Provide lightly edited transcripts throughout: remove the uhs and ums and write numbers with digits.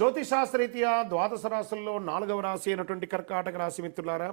జ్యోతిశాస్త్రరీత్యా ద్వాదశ రాశుల్లో 4వ రాశి అయినటువంటి కర్కాటక రాశి మిత్రులారా,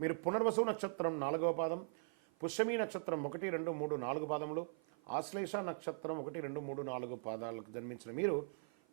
మీరు పునర్వసు నక్షత్రం 4వ పాదం, పుష్యమి నక్షత్రం 1, 2, 3, 4 పాదములు, ఆశ్లేష నక్షత్రం 1, 2, 3, 4 పాదాలకు జన్మించిన మీరు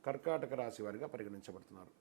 కర్కాటక రాశి వారిగా పరిగణించబడుతున్నారు.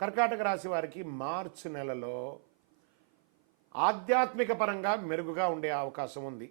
కర్కాటక రాశి వారికి మార్చి నెలలో ఆధ్యాత్మిక పరంగా మెరుగుగా ఉండే అవకాశం ఉంది.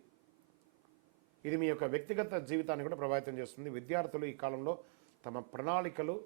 ఇది మీ యొక్క వ్యక్తిగత జీవితాన్ని కూడా ప్రభావితం చేస్తుంది. విద్యార్థులు ఈ కాలంలో తమ ప్రణాళికలు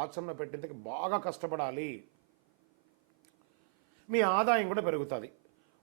ఆచరణ పెట్టేందుకు బాగా కష్టపడాలి. మీ ఆదాయం కూడా పెరుగుతుంది.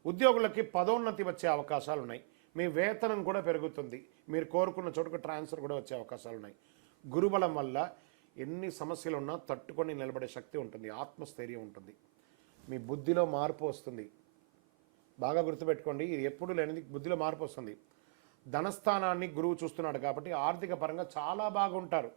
ఉద్యోగులకి పదోన్నతి వచ్చే అవకాశాలు ఉన్నాయి. మీ వేతనం కూడా పెరుగుతుంది. మీరు కోరుకున్న చోటుకు ట్రాన్స్ఫర్ కూడా వచ్చే అవకాశాలు ఉన్నాయి. గురుబలం వల్ల ఎన్ని సమస్యలు ఉన్నా తట్టుకొని నిలబడే శక్తి ఉంటుంది. ఆత్మస్థైర్యం ఉంటుంది. మీ బుద్ధిలో మార్పు వస్తుంది. బాగా గుర్తుపెట్టుకోండి, ఇది ఎప్పుడు లేనిది బుద్ధిలో మార్పు వస్తుంది. ధనస్థానాన్ని గురువు చూస్తున్నాడు కాబట్టి ఆర్థిక పరంగా చాలా బాగుంటారు.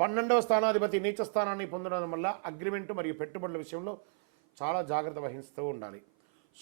12వ స్థానాధిపతి నీచ స్థానాన్ని పొందడం వల్ల అగ్రిమెంటు మరియు పెట్టుబడుల విషయంలో చాలా జాగ్రత్త వహిస్తూ ఉండాలి.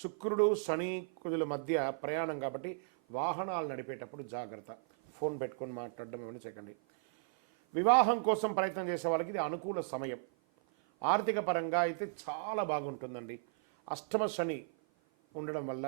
శుక్రుడు శని కుజుల మధ్య ప్రయాణం కాబట్టి వాహనాలు నడిపేటప్పుడు జాగ్రత్త. ఫోన్ పెట్టుకొని మాట్లాడడం ఏమైనా చేయకండి. వివాహం కోసం ప్రయత్నం చేసే వాళ్ళకి ఇది అనుకూల సమయం. ఆర్థిక పరంగా అయితే చాలా బాగుంటుందండి. అష్టమ శని ఉండడం వల్ల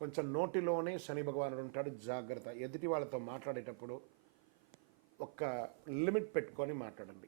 కొంచెం నోటిలోనే శని భగవానుడు ఉంటాడు. జాగ్రత్త. ఎదుటి వాళ్ళతో మాట్లాడేటప్పుడు ఒక లిమిట్ పెట్టుకొని మాట్లాడండి.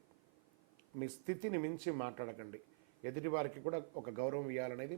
మీ స్థితిని మించి మాట్లాడకండి. ఎదుటి వారికి కూడా ఒక గౌరవం ఇవ్వాలనేది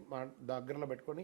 దగ్గరలో పెట్టుకొని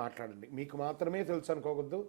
మాట్లాడండి. మీకు మాత్రమే తెలుసు అనుకోవద్దు.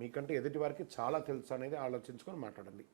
మీకంటే ఎదుటి వారికి చాలా తెలుసు అనేది ఆలోచించుకొని మాట్లాడండి.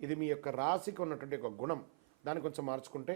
ఇది మీ యొక్క రాశికి ఉన్నటువంటి ఒక గుణం. దాన్ని కొంచెం మార్చుకుంటే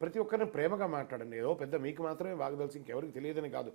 ప్రతి ఒక్కరిని ప్రేమగా మాట్లాడండి. ఏదో పెద్ద మీకు మాత్రమే బాగా తెలుసు, ఇంకెవరికి తెలియదని కాదు.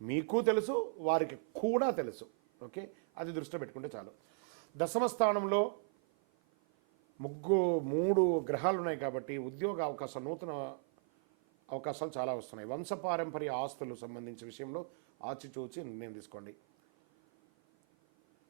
మీకు తెలుసు, వారికి కూడా తెలుసు. ఓకే, అది దృష్టిలో పెట్టుకుంటే చాలు. దశమ స్థానంలో 3 గ్రహాలు ఉన్నాయి కాబట్టి ఉద్యోగ అవకాశాలు, నూతన అవకాశాలు చాలా వస్తున్నాయి. వంశపారంపర్య ఆస్తులు సంబంధించిన విషయంలో ఆచితూచి నిర్ణయం తీసుకోండి.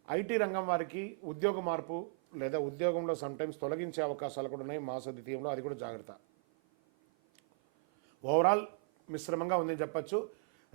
ఐటీ రంగం వారికి ఉద్యోగ మార్పు లేదా ఉద్యోగంలో సమ్టైమ్స్ తొలగించే అవకాశాలు కూడా ఉన్నాయి మాస ద్వితీయంలో. అది కూడా జాగ్రత్త. ఓవరాల్ మిశ్రమంగా ఉందని చెప్పచ్చు.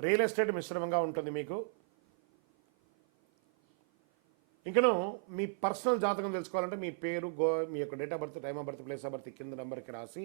రియల్ ఎస్టేట్ మిశ్రమంగా ఉంటుంది మీకు. ఇంకను మీ పర్సనల్ జాతకం తెలుసుకోవాలంటే మీ పేరు, మీ యొక్క date of birth, time of birth, place of birth కింద నెంబర్కి రాసి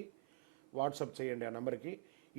వాట్సాప్ చేయండి. ఆ నెంబర్కి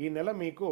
ఈ నెల మీకు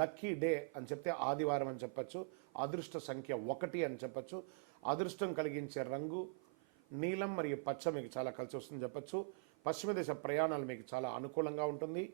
లక్కీ డే అని చెప్తే ఆదివారం అని చెప్పచ్చు. అదృష్ట సంఖ్య 1 అని చెప్పచ్చు. అదృష్టం కలిగించే రంగు నీలం మరియు పచ్చ మీకు చాలా కలిసి వస్తుందని చెప్పచ్చు. పశ్చిమ దేశ ప్రయాణాలు మీకు చాలా అనుకూలంగా ఉంటుంది.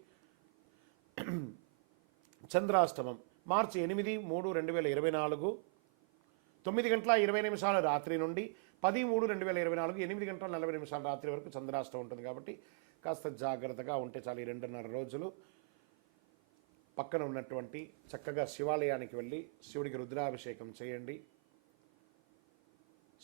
చంద్రాష్టమం మార్చి 8, 3, 2024 9:20 రాత్రి నుండి 10, 3, 2024 8:40 రాత్రి వరకు చంద్రాష్టమం ఉంటుంది. కాబట్టి కాస్త జాగ్రత్తగా ఉంటే చాలు. ఈ 2.5 రోజులు పక్కన ఉన్నటువంటి చక్కగా శివాలయానికి వెళ్ళి శివుడికి రుద్రాభిషేకం చేయండి.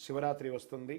శివరాత్రి వస్తుంది,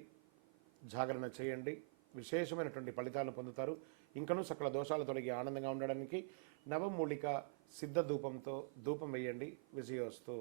జాగరణ చేయండి. విశేషమైనటువంటి ఫలితాలను పొందుతారు. ఇంకనూ సకల దోషాలు తొలగి ఆనందంగా ఉండడానికి నవమూలిక సిద్ధ ధూపంతో ధూపం వేయండి. విజయోస్తు.